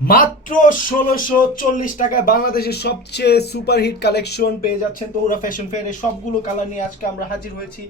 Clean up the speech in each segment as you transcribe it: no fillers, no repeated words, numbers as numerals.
মাত্র ১৬৪০ টাকায় বাংলাদেশের সবচেয়ে সুপারহিট কালেকশন পেয়ে যাচ্ছেন তহুরা ফ্যাশন ফেয়ারে। সবগুলো কালার নিয়ে আজকে আমরা হাজির হয়েছি।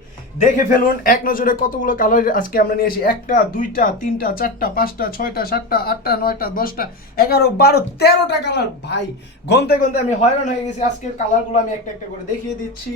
দেখে ফেলুন এক নজরে কতগুলো কালার আজকে আমরা নিয়ে এসেছি। একটা, দুইটা, তিনটা, চারটা, পাঁচটা, ছয়টা, সাতটা, আটটা, নয়টা, 10টা, 11, 12, 13টা কালার। ভাই গনতে গনতে আমি হয়রান হয়ে গেছি। আজকের কালারগুলো আমি একটা একটা করে দেখিয়ে দিচ্ছি।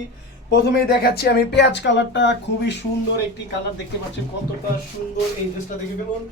প্রথমেই দেখাচ্ছি আমি পেঁয়াজ কালারটা। খুবই সুন্দর একটি কালার, দেখতে পাচ্ছেন কতটা সুন্দর। এই ড্রেসটা দেখে ফেলুন,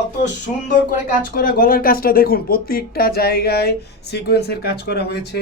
কত সুন্দর করে কাজ করা। গলার কাজটা দেখুন, প্রত্যেকটা জায়গায় সিকোয়েন্সের কাজ করা হয়েছে,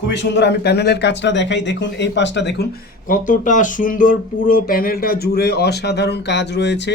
খুবই সুন্দর। আমি প্যানেলের কাজটা দেখাই, দেখুন এই পাশটা দেখুন কতটা সুন্দর। পুরো প্যানেলটা জুড়ে অসাধারণ কাজ রয়েছে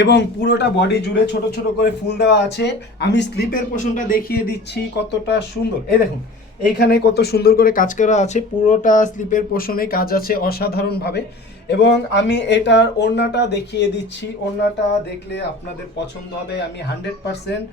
এবং পুরোটা বডি জুড়ে ছোট ছোট করে ফুল দেওয়া আছে। আমি স্লিপের পোর্শনটা দেখিয়ে দিচ্ছি কতটা সুন্দর। এই দেখুন এইখানে কত সুন্দর করে কাজ করা আছে, পুরোটা স্লিপের পোর্শনে কাজ আছে অসাধারণভাবে। এবং আমি এটার ওড়নাটা দেখিয়ে দিচ্ছি, ওড়নাটা দেখলে আপনাদের পছন্দ হবে, আমি 100%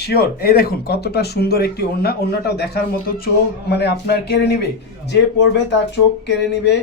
শিওর। এই দেখুন কতটা সুন্দর একটি ওড়না, ওড়নাটাও দেখার মতো। চোখ মানে আপনার কেড়ে নিবে, যে পরবে তার চোখ কেড়ে নিবে।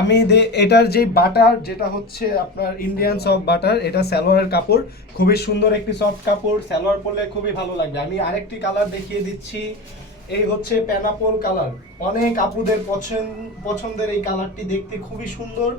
আমি এটার যে বাটার, যেটা হচ্ছে আপনার ইন্ডিয়ান সফট বাটার, এটা সালোয়ারের কাপড়, খুবই সুন্দর একটি সফট কাপড়, সালোয়ার পরলে খুবই ভালো লাগবে। আমি আরেকটি কালার দেখিয়ে দিচ্ছি, এই হচ্ছে প্যানাপল কালার। অনেক আপুদের পছন্দের এই কালারটি, দেখতে খুবই সুন্দর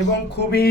এবং খুবই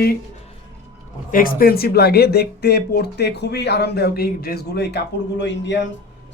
এক্সপেন্সিভ লাগে দেখতে, পরতে খুবই আরামদায়ক এই ড্রেসগুলো। এই কাপড়গুলো ইন্ডিয়ান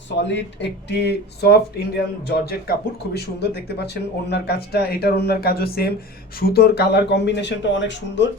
সলিড একটি সফট ইন্ডিয়ান জর্জেট কাপড়, খুবই সুন্দর। দেখতে পাচ্ছেন ওড়নার কাজটা, এটার ওড়নার কাজও সেম, সুতোর কালার কম্বিনেশনটা অনেক সুন্দর।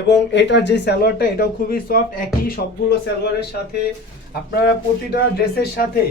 এবং এটার যে সালোয়ারটা, এটাও খুবই সফট। একই সবগুলো সালোয়ারের সাথে আপনারা প্রতিটা ড্রেসের সাথে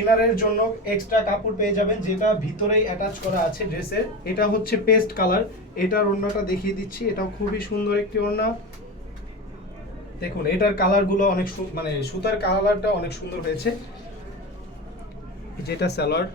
ইনারের জন্য এক্সট্রা কাপড় পেয়ে যাবেন, যেটা ভিতরেই অ্যাটাচ করা আছে ড্রেসের। এটা হচ্ছে পেস্ট কালার, এটার ওড়নাটা দেখিয়ে দিচ্ছি, এটাও খুবই সুন্দর একটি ওড়না। দেখুন এটার কালারগুলো অনেক মানে সুতার কালারটা অনেক সুন্দর হয়েছে। যেটা সালোয়ার,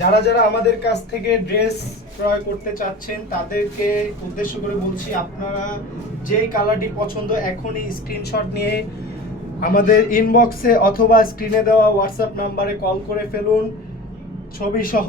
যারা যারা আমাদের কাছ থেকে ড্রেস ক্রয় করতে চাচ্ছেন তাদেরকে উদ্দেশ্য করে বলছি, আপনারা যেই কালারটি পছন্দ এখনই স্ক্রিনশট নিয়ে আমাদের ইনবক্সে অথবা স্ক্রিনে দেওয়া হোয়াটসঅ্যাপ নাম্বারে কল করে ফেলুন, ছবি সহ